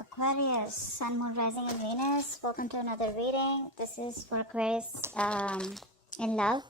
Aquarius, Sun, Moon, Rising, and Venus. Welcome to another reading. This is for Aquarius in love.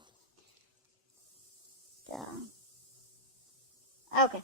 Okay.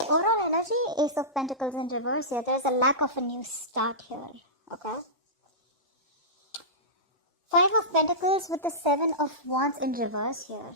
Overall energy, Ace of Pentacles in reverse here. There's a lack of a new start here. Okay. Five of Pentacles with the Seven of Wands in reverse here.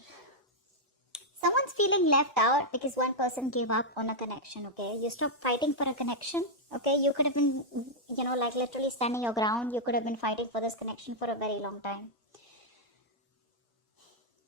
Someone's feeling left out because one person gave up on a connection, okay? You stopped fighting for a connection, okay? You could have been, like literally standing your ground. You could have been fighting for this connection for a very long time.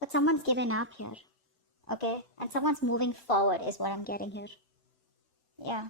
But someone's given up here, okay? And someone's moving forward is what I'm getting here. Yeah.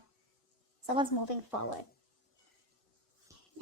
Someone's moving forward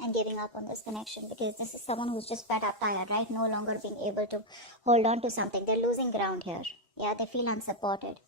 and giving up on this connection because this is someone who's just fed up, tired, right? No longer being able to hold on to something. They're losing ground here. Yeah, they feel unsupported.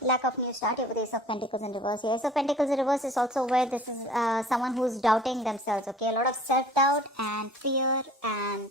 Lack of new start with Ace of Pentacles in reverse. Ace of Pentacles in reverse is also where this is someone who's doubting themselves, okay? A lot of self-doubt and fear and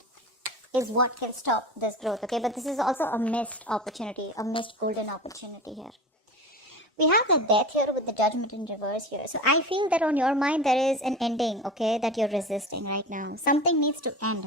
is what can stop this growth, okay? But this is also a missed opportunity, a missed golden opportunity here. We have the Death here with the Judgment in reverse here. So I feel that on your mind there is an ending, okay, that you're resisting right now. Something needs to end.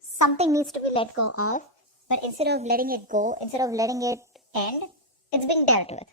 Something needs to be let go of. But instead of letting it go, instead of letting it end, it's being dealt with.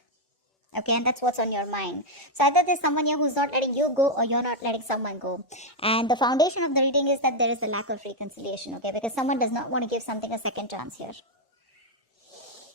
Okay, and that's what's on your mind. So either there's someone here who's not letting you go or you're not letting someone go. And the foundation of the reading is that there is a lack of reconciliation, okay? Because someone does not want to give something a second chance here.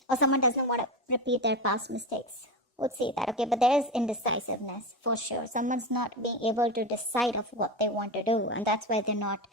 Or someone doesn't want to repeat their past mistakes. We'll see that, okay? But there is indecisiveness, for sure. Someone's not being able to decide of what they want to do. And that's why they're not,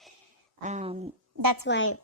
that's why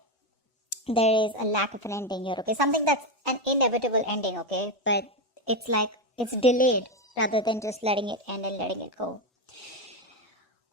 there is a lack of an ending here, okay? Something that's an inevitable ending, okay? But it's like, it's delayed rather than just letting it end and letting it go.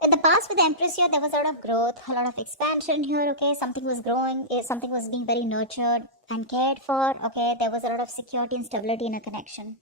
In the past with the Empress here, there was a lot of growth, a lot of expansion here, okay? Something was growing, something was being very nurtured and cared for, okay? There was a lot of security and stability in a connection.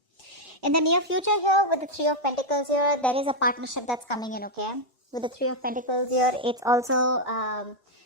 In the near future here, with the Three of Pentacles here, there is a partnership that's coming in, okay? With the Three of Pentacles here, it's also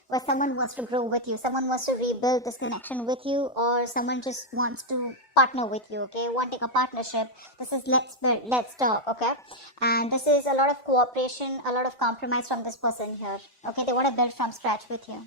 where someone wants to grow with you. Someone wants to rebuild this connection with you, or someone just wants to partner with you, okay? Wanting a partnership. This is let's build, let's talk, okay? And this is a lot of cooperation, a lot of compromise from this person here, okay? They want to build from scratch with you.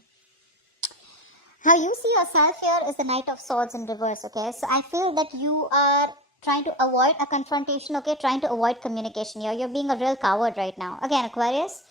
How you see yourself here is the Knight of Swords in reverse, okay? So I feel that you are trying to avoid a confrontation, okay? Trying to avoid communication here. You're being a real coward right now. Again, Aquarius,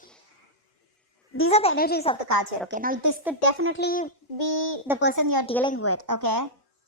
these are the energies of the cards here, okay? Now, this could definitely be the person you're dealing with, okay?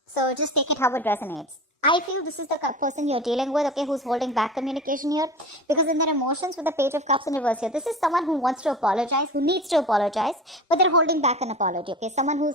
So, just take it how it resonates. I feel this is the person you're dealing with, okay, who's holding back communication here. Because in their emotions with the Page of Cups in reverse here, this is someone who wants to apologize, who needs to apologize, but they're holding back an apology, okay? Someone who's...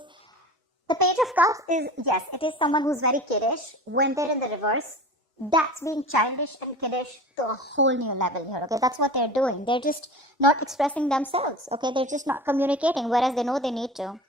The Page of Cups is, yes, it is someone who's very kiddish when they're in the reverse. That's being childish and kiddish to a whole new level here, okay? That's what they're doing. They're just not expressing themselves, okay? They're just not communicating, whereas they know they need to.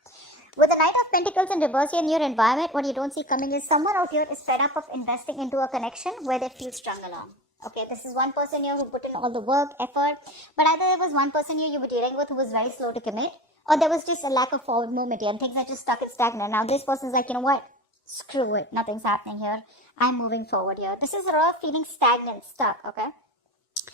With the Knight of Pentacles in reverse here in your environment, what you don't see coming is someone out here is fed up of investing into a connection where they feel strung along. Okay, this is one person here who put in all the work, effort, but either there was one person here you were dealing with who was very slow to commit, or there was just a lack of forward movement here and things are just stuck and stagnant. Now this person's like, you know what? Screw it. Nothing's happening here. I'm moving forward here. This is a lot of feeling stagnant, stuck, okay?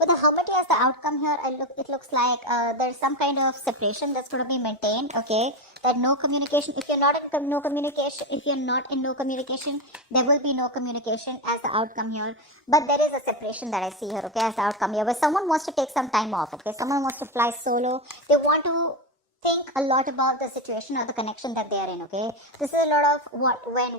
With the Hermit as the outcome here, it looks like there's some kind of separation that's going to be maintained, okay? That no communication. If you're not in no communication, there will be no communication as the outcome here. But there is a separation that I see here, okay, as the outcome here. Where someone wants to take some time off, okay? Someone wants to fly solo. They want to think a lot about the situation or the connection that they are in, okay? This is a lot of what, when,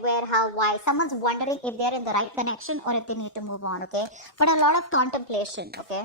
where, how, why. Someone's wondering if they're in the right connection or if they need to move on, okay? But a lot of contemplation, okay?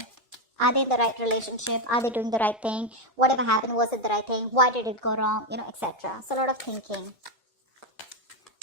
Are they in the right relationship? Are they doing the right thing? Whatever happened, was it the right thing? Why did it go wrong? You know, etc. So a lot of thinking.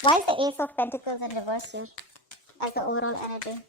Why is the Ace of Pentacles in reverse here as the overall energy?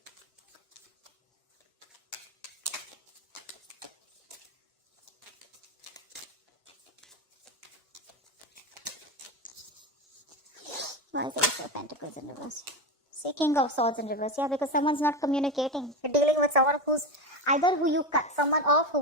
Why is the Ace of Pentacles in reverse? See, King of Swords in reverse. Yeah, because someone's not communicating. You're dealing with someone who's either who you cut someone off who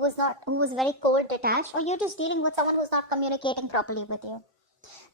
was very cold, detached, or you're just dealing with someone who's not communicating properly with you.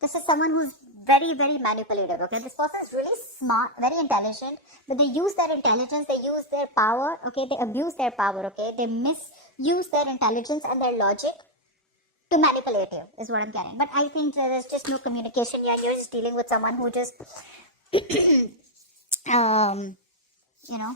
This is someone who's very, very manipulative, okay? This person is really smart, very intelligent, but they use their intelligence, they use their power, okay? They abuse their power, okay? They misuse their intelligence and their logic to manipulate you, is what I'm getting. But I think there's just no communication here. You're just dealing with someone who just, you know,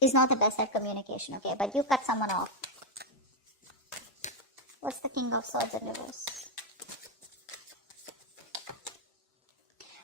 is not the best at communication, okay? But you cut someone off. What's the King of Swords in reverse?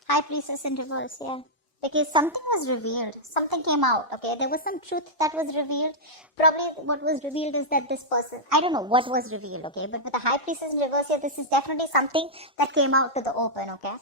High Priestess in reverse, yeah. Because something was revealed. Something came out, okay? There was some truth that was revealed. Probably what was revealed is that this person, I don't know what was revealed, okay? But with the High Priestess in reverse here, this is definitely something that came out to the open, okay?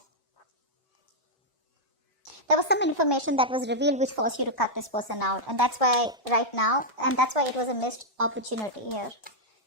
There was some information that was revealed which forced you to cut this person out. And that's why right now, and that's why it was a missed opportunity here.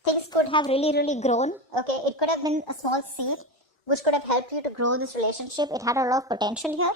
Things could have really, really grown, okay? It could have been a small seed which could have helped you to grow this relationship. It had a lot of potential here.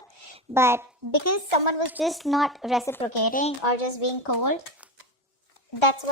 But because someone was just not reciprocating or just being cold, that's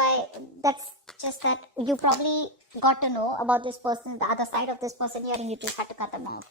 just that you probably got to know about this person, the other side of this person here, and you just had to cut them off.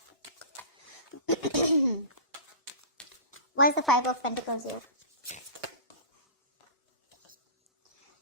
Why is the Five of Pentacles here?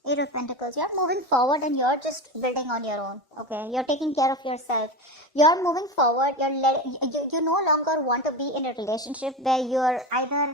Eight of Pentacles. You're moving forward and you're just building on your own. Okay, you're taking care of yourself. You're moving forward. You no longer want to be in a relationship where you're either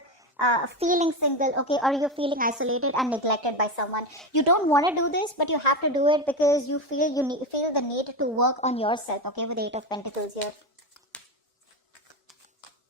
feeling single, okay, or you're feeling isolated and neglected by someone. You don't want to do this, but you have to do it because you feel feel the need to work on yourself. Okay, with the Eight of Pentacles here.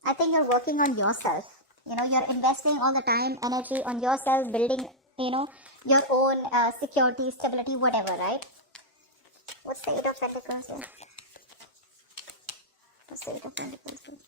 I think you're working on yourself. You know, you're investing all the time, energy on yourself, building, you know, your own security, stability, whatever, right? What's the Eight of Pentacles here? What's the Eight of Pentacles here?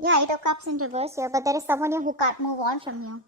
Yeah, Eight of Cups in reverse here, but there is someone here who can't move on from you.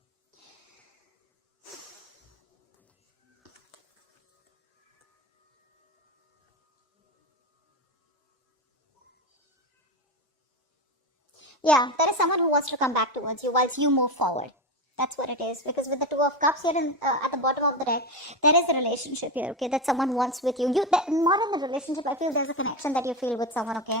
Yeah, there is someone who wants to come back towards you whilst you move forward. That's what it is. Because with the Two of Cups here at the bottom of the deck, there is a relationship here, okay, that someone wants with you. Not in the relationship, I feel there's a connection that you feel with someone, okay?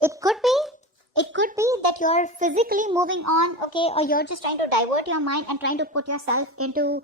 It could be that you're physically moving on, okay, or you're just trying to divert your mind and trying to put yourself into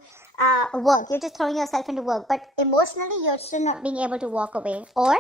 work. You're just throwing yourself into work, but emotionally you're still not being able to walk away. Or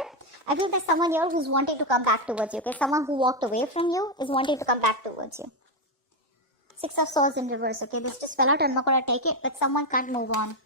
I feel there's someone here who's wanting to come back towards you, okay? Someone who walked away from you is wanting to come back towards you. Six of Swords in reverse, okay? This just fell out. I'm not going to take it, but someone can't move on.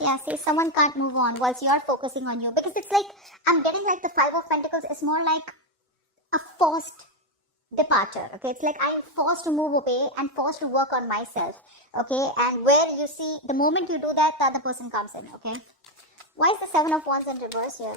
Yeah, see, someone can't move on whilst you're focusing on you. Because it's like, I'm getting like the Five of Pentacles is more like a forced departure, okay? It's like I'm forced to move away and forced to work on myself, okay? And where you see, the moment you do that, the other person comes in, okay? Why is the Seven of Wands in reverse here?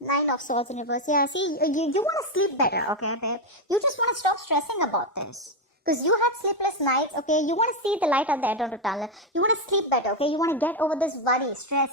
Nine of Swords in reverse. Yeah, see, you want to sleep better, okay, babe? You just want to stop stressing about this. Because you had sleepless nights, okay? You want to see the light at the end of the tunnel. You want to sleep better, okay? You want to get over this worry, stress,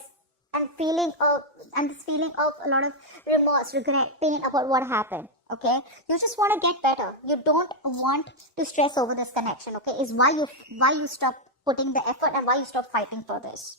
and this feeling of a lot of remorse, regret, pain about what happened, okay? You just want to get better. You don't want to stress over this connection, okay? Is why you stop putting the effort and why you stop fighting for this.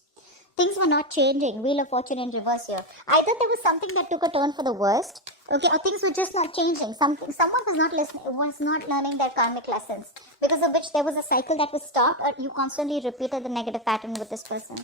Things were not changing. Wheel of Fortune in reverse here. Either there was something that took a turn for the worst, okay, or things were just not changing. Someone was not listening, was not learning their karmic lessons, because of which there was a cycle that was stopped, or you constantly repeated the negative pattern with this person.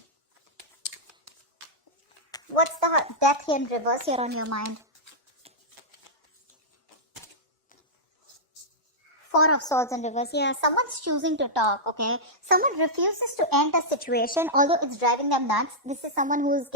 What's the Death here in reverse here on your mind? Four of Swords in reverse. Yeah, someone's choosing to talk, okay? Someone refuses to end a situation, although it's driving them nuts. This is someone who's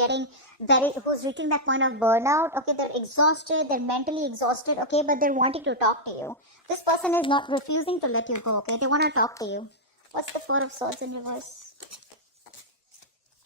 who's reaching that point of burnout, okay? They're exhausted, they're mentally exhausted, okay? But they're wanting to talk to you. This person is not refusing to let you go, okay? They want to talk to you. What's the Four of Swords in reverse?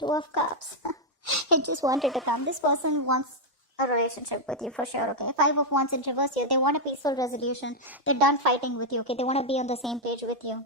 Two of Cups. It just wanted to come. This person wants a relationship with you for sure, okay? Five of Wands in reverse here. They want a peaceful resolution. They're done fighting with you, okay? They want to be on the same page with you.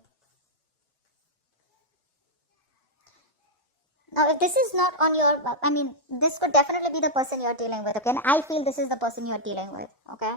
Now, if this is not on your, this could definitely be the person you're dealing with, okay? And I feel this is the person you're dealing with, okay?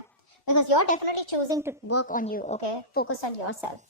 Because you're definitely choosing to work on you, okay? Focus on yourself.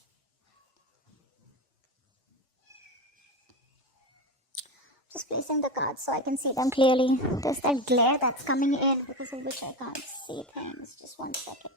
Just placing the cards so I can see them clearly. There's that glare that's coming in because of which I can't see things. Just 1 second.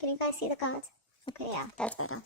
Can you guys see the cards? Okay, yeah, that's better.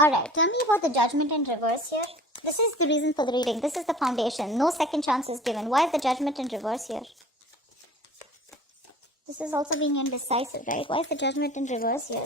Alright, tell me about the Judgment in reverse here. This is the reason for the reading. This is the foundation. No second chance is given. Why is the Judgment in reverse here? This is also being indecisive, right? Why is the Judgment in reverse here?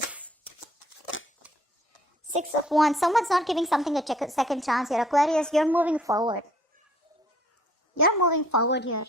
6 of Wands. Someone's not giving something a second chance here. Aquarius, you're moving forward. You're moving forward here.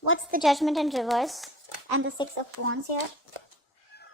What's the Judgment in reverse? And the 6 of Wands here?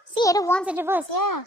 See, 8 of Wands in reverse, yeah.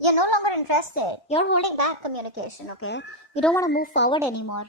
You're no longer interested. You're holding back communication, okay? You don't want to move forward anymore.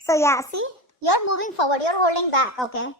So yeah, see? You're moving forward. You're holding back, okay?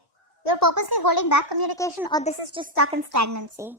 You're purposely holding back communication, or this is just stuck in stagnancy.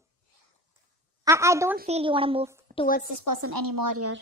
I don't feel you want to move towards this person anymore here.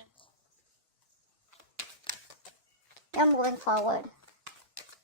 You're moving forward.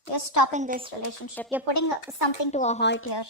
You're stopping this relationship. You're putting something to a halt here.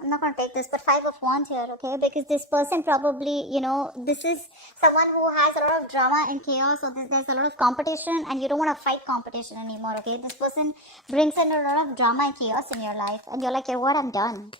I'm not going to take this, but 5 of Wands here, okay? Because this person probably, you know, this is someone who has a lot of drama and chaos, or there's a lot of competition, and you don't want to fight competition anymore, okay? This person brings in a lot of drama and chaos in your life, and you're like, you know what, I'm done.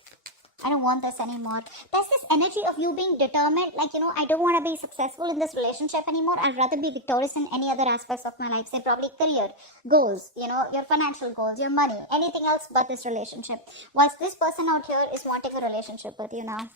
I don't want this anymore. There's this energy of you being determined, like, you know, I don't want to be successful in this relationship anymore. I'd rather be victorious in any other aspects of my life. Say probably career, goals, you know, your financial goals, your money, anything else but this relationship. Whilst this person out here is wanting a relationship with you now.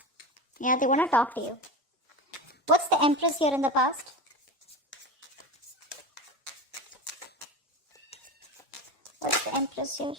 Yeah, they want to talk to you. What's the Empress here in the past? What's the Empress here?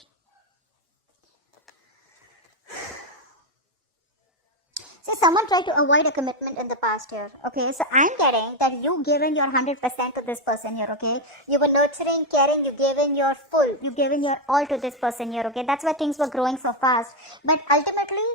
So someone tried to avoid a commitment in the past here, okay? So I'm getting that you given your 100% to this person here, okay? You were nurturing, caring, you gave in your full, you gave in your all to this person here, okay? That's why things were growing so fast. But ultimately,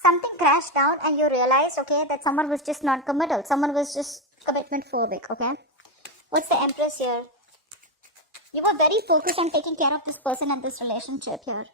something crashed down and you realized, okay, that someone was just not committal. Someone was just commitment phobic, okay? What's the Empress here? You were very focused on taking care of this person and this relationship here.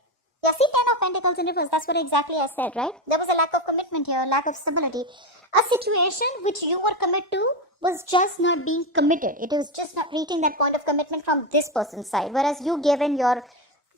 Yeah, see 10 of Pentacles in reverse. That's what exactly I said, right? There was a lack of commitment here, lack of stability. A situation which you were committed to was just not being committed. It was just not reaching that point of commitment from this person's side. Whereas you gave in your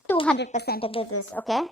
200% of this, okay?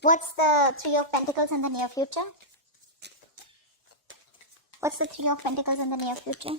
What's the 3 of Pentacles in the near future? What's the 3 of Pentacles in the near future?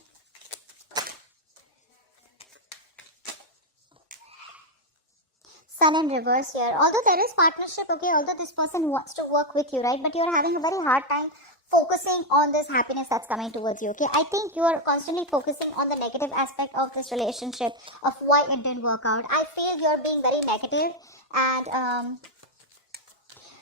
Sun in reverse here. Although there is partnership, okay, although this person wants to work with you, right, but you're having a very hard time focusing on this happiness that's coming towards you, okay? I think you're constantly focusing on the negative aspect of this relationship, of why it didn't work out. I feel you're being very negative, and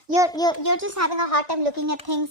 you're just having a hard time looking at things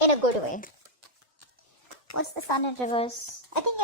in a good way. What's the Sun in reverse? I think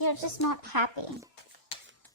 you're just not happy.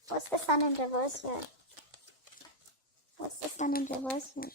What's the Sun in reverse here? What's the Sun in reverse here?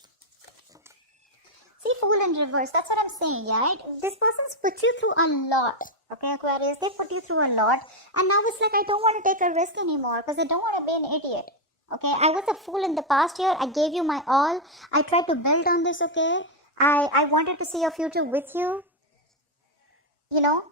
See, Fool in reverse. That's what I'm saying, yeah, right? This person's put you through a lot, okay, Aquarius? They put you through a lot. And now it's like, I don't want to take a risk anymore because I don't want to be an idiot, okay? I was a fool in the past year. I gave you my all. I tried to build on this, okay? I wanted to see a future with you. You know?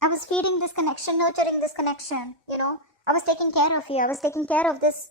I was feeding this connection, nurturing this connection, you know? I was taking care of you. I was taking care of this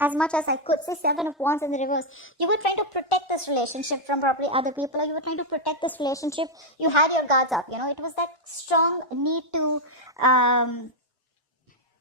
as much as I could. See, 7 of Wands in the reverse. You were trying to protect this relationship from probably other people, or you were trying to protect this relationship. You had your guards up, you know. It was that strong need to,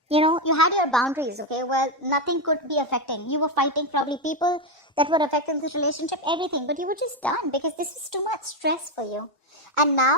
you know, you had your boundaries, okay? Well, nothing could be affecting. You were fighting probably people that were affecting this relationship, everything. But you were just done because this was too much stress for you. And now,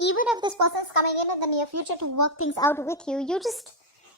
even if this person's coming in the near future to work things out with you, you just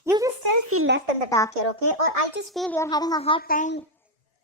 still feel left in the dark here, okay? Or I just feel you're having a hard time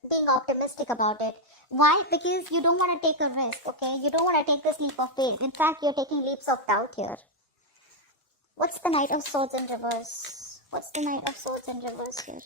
being optimistic about it. Why? Because you don't want to take a risk, okay? You don't want to take this leap of faith. In fact, you're taking leaps of doubt here. What's the Knight of Swords in reverse? What's the Knight of Swords in reverse here?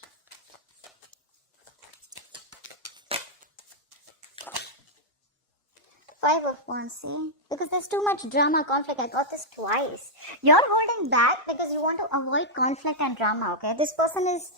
Five of Wands, see? Because there's too much drama, conflict. I got this twice. You're holding back because you want to avoid conflict and drama, okay? This person is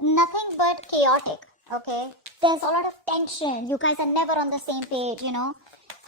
nothing but chaotic, okay? There's a lot of tension. You guys are never on the same page, you know?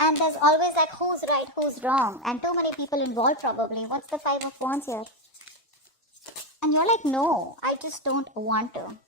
And there's always like who's right, who's wrong, and too many people involved probably. What's the Five of Wands here? And you're like, no, I just don't want to.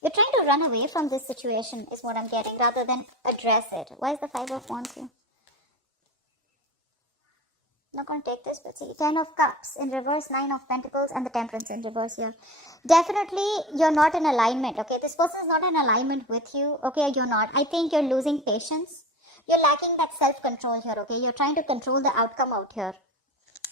You're trying to run away from this situation is what I'm getting rather than address it. Why is the Five of Wands here? Not going to take this, but see, 10 of Cups in reverse, 9 of Pentacles, and the Temperance in reverse here. Definitely, you're not in alignment, okay? This person is not in alignment with you, okay? You're not. I think you're losing patience. You're lacking that self-control here, okay? You're trying to control the outcome out here.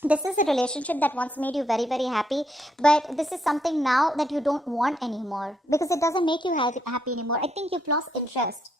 This is a relationship that once made you very, very happy, but this is something now that you don't want anymore because it doesn't make you happy anymore. I think you've lost interest,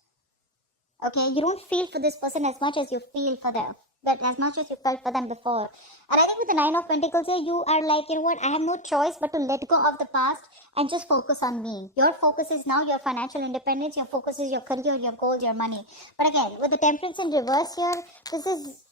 okay? You don't feel for this person as much as you feel for them. But as much as you felt for them before. And I think with the 9 of Pentacles here, you are like, you know what, I have no choice but to let go of the past and just focus on me. Your focus is now your financial independence, your focus is your career, your goals, your money. But again, with the Temperance in reverse here, this is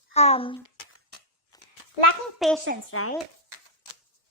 lacking patience, right?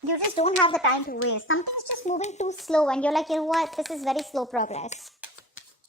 You just don't have the time to waste. Something's just moving too slow and you're like, you know what, this is very slow progress.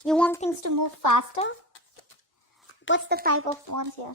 You want things to move faster? What's the Five of Wands here?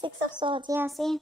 Six of Swords, yeah, see?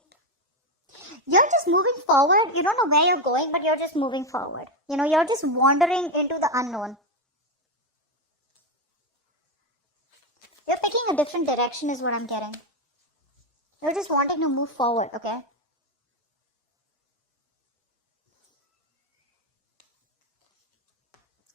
You're just moving forward. You don't know where you're going, but you're just moving forward. You know, you're just wandering into the unknown. You're picking a different direction is what I'm getting. You're just wanting to move forward, okay?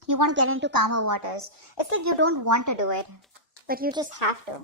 You want to get into calmer waters. It's like you don't want to do it, but you just have to.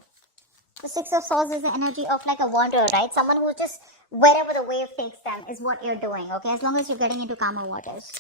The Six of Swords is the energy of like a wanderer, right? Someone who just, wherever the wave takes them is what you're doing, okay? As long as you're getting into calmer waters.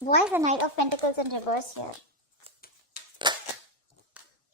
Why is the Knight of Pentacles in reverse here?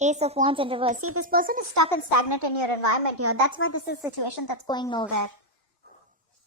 Ace of Wands in reverse. See, this person is stuck and stagnant in your environment here. That's why this is a situation that's going nowhere.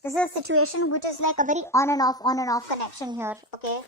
This is a situation which is like a very on and off connection here, okay?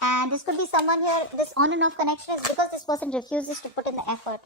And this could be someone here, this on and off connection is because this person refuses to put in the effort.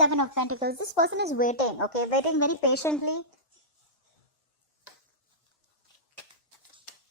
Seven of Pentacles. This person is waiting, okay? Waiting very patiently.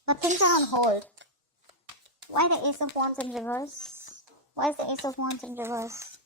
But things are on hold. Why the Ace of Wands in reverse? Why is the Ace of Wands in reverse?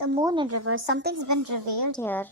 The Moon in reverse. Something's been revealed here.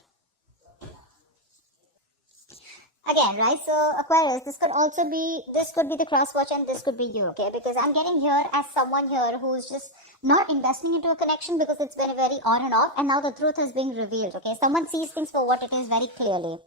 Again, right? So Aquarius, this could be the cross watch and this could be you, okay? Because I'm getting here as someone here who's just not investing into a connection because it's been very on and off and now the truth is being revealed, okay? Someone sees things for what it is very clearly.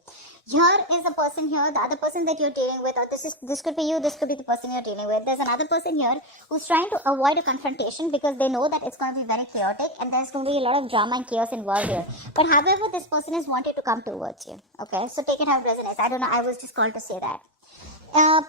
Here is a person here, the other person that you're dealing with, or this could be you, this could be the person you're dealing with. There's another person here who's trying to avoid a confrontation because they know that it's going to be very chaotic and there's going to be a lot of drama and chaos involved here. But however, this person is wanting to come towards you, okay? So take it how it resonates. I don't know, I was just called to say that.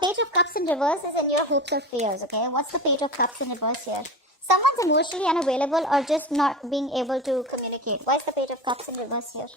Page of Cups in reverse is in your hopes or fears, okay? What's the Page of Cups in reverse here? Someone's emotionally unavailable or just not being able to communicate. Why is the Page of Cups in reverse here?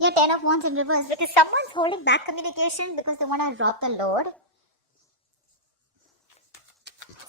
Yeah, 10 of Wands in reverse because someone's holding back communication because they want to drop the load.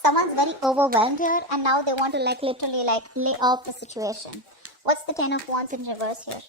Someone's very overwhelmed here and now they want to like literally like lay off the situation. What's the 10 of Wands in reverse here?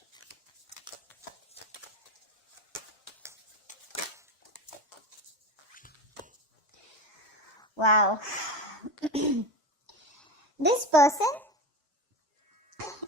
Wow. This person,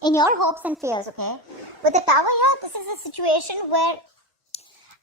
in your hopes and fears, okay? With the Tower here, this is a situation where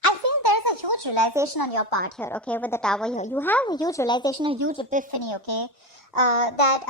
I feel there is a huge realization on your part here, okay? With the Tower here, you have a huge realization, a huge epiphany, okay? That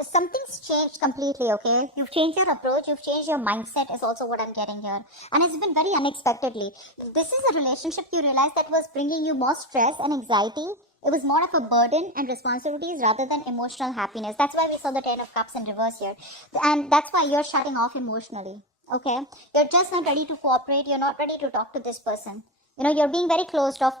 something's changed completely, okay? You've changed your approach, you've changed your mindset is also what I'm getting here. And it's been very unexpectedly. This is a relationship you realized that was bringing you more stress and anxiety. It was more of a burden and responsibilities rather than emotional happiness. That's why we saw the 10 of Cups in reverse here. And that's why you're shutting off emotionally, okay? You're just not ready to cooperate. You're not ready to talk to this person. You know, you're being very closed off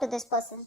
to this person.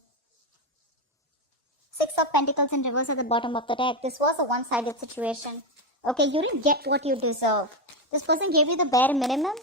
Six of Pentacles in reverse at the bottom of the deck. This was a one-sided situation. Okay, you didn't get what you deserve. This person gave you the bare minimum.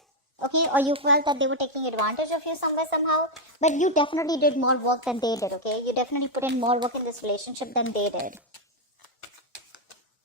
Okay, or you felt that they were taking advantage of you somewhere, somehow. But you definitely did more work than they did, okay? You definitely put in more work in this relationship than they did.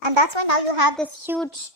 And that's why now you have this huge,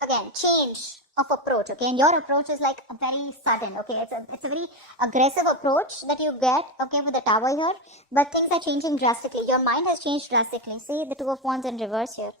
again, change of approach, okay, and your approach is like very sudden, okay, it's a very aggressive approach that you get, okay, with the Tower here, but things are changing drastically. Your mind has changed drastically. See the Two of Wands in reverse here.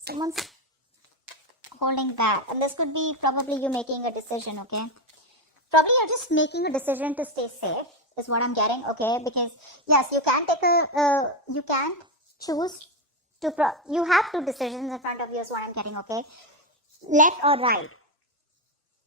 Someone's holding back, and this could be probably you making a decision, okay, probably you're just making a decision to stay safe is what I'm getting, okay, because yes, you can take a you can choose to you have two decisions in front of you is what I'm getting, okay, left or right,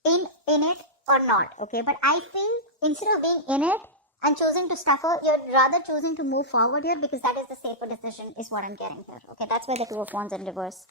in it or not, okay, but I feel instead of being in it and choosing to suffer, you're rather choosing to move forward here, because that is the safer decision is what I'm getting here, okay. That's where the Two of Wands in reverse.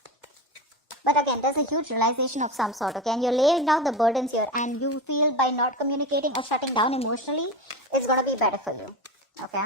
But again, there's a huge realization of some sort, okay, and you're laying down the burdens here, and you feel by not communicating or shutting down emotionally is going to be better for you, okay.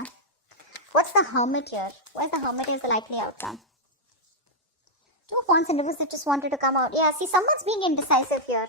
What's the Hermit here? Where's the Hermit is the likely outcome? Two of Wands in reverse that just wanted to come out. Yeah, see, someone's being indecisive here.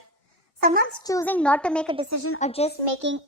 Someone's choosing not to make a decision, or just making,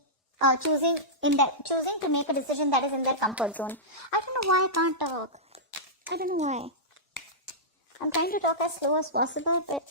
choosing to make a decision that is in their comfort zone. I don't know why I can't talk. I don't know why. I'm trying to talk as slow as possible, but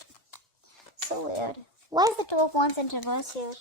so weird. Why is the Two of Wands in reverse here?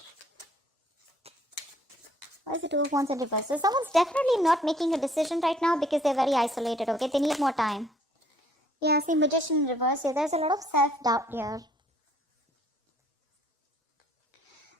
Why is the Two of Wands in reverse? So someone's definitely not making a decision right now because they're very isolated, okay? They need more time. Yeah, see, Magician in reverse here. There's a lot of self-doubt here.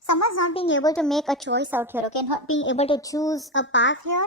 Someone's not being able to make a choice out here, okay? Not being able to choose a path here.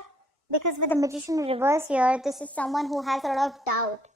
Because with the Magician in reverse here, this is someone who has a lot of doubt.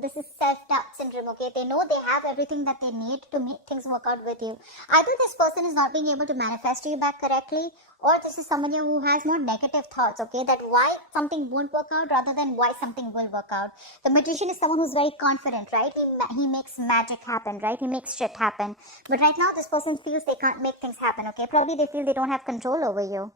This is self-doubt syndrome, okay? They know they have everything that they need to make things work out with you. Either this person is not being able to manifest you back correctly, or this is someone who has more negative thoughts, okay? That why something won't work out rather than why something will work out. The Magician is someone who's very confident, right? He makes magic happen, right? He makes shit happen. But right now, this person feels they can't make things happen, okay? Probably they feel they don't have control over you.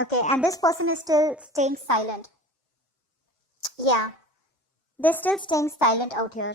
Okay, and this person is still staying silent. Yeah. They're still staying silent out here.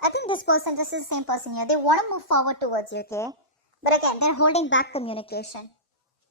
I think this is the same person here. They want to move forward towards you, okay? But again, they're holding back communication.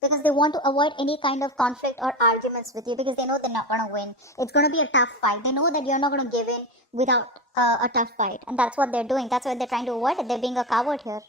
Because they want to avoid any kind of conflict or arguments with you, because they know they're not going to win. It's going to be a tough fight. They know that you're not going to give in without a tough fight. And that's what they're doing. That's what they're trying to avoid. They're being a coward here.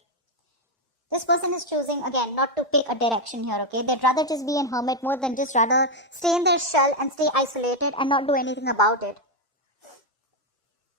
This person is choosing, again, not to pick a direction here, okay? They'd rather just be an hermit more than just rather stay in their shell and stay isolated and not do anything about it.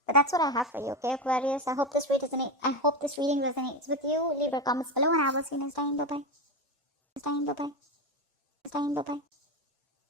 But that's what I have for you, okay, Aquarius? I hope this reading resonates with you. Leave your comments below, and I will see you next time. Bye-bye. Next time, bye-bye. Next time, bye-bye.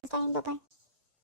Next time, bye-bye.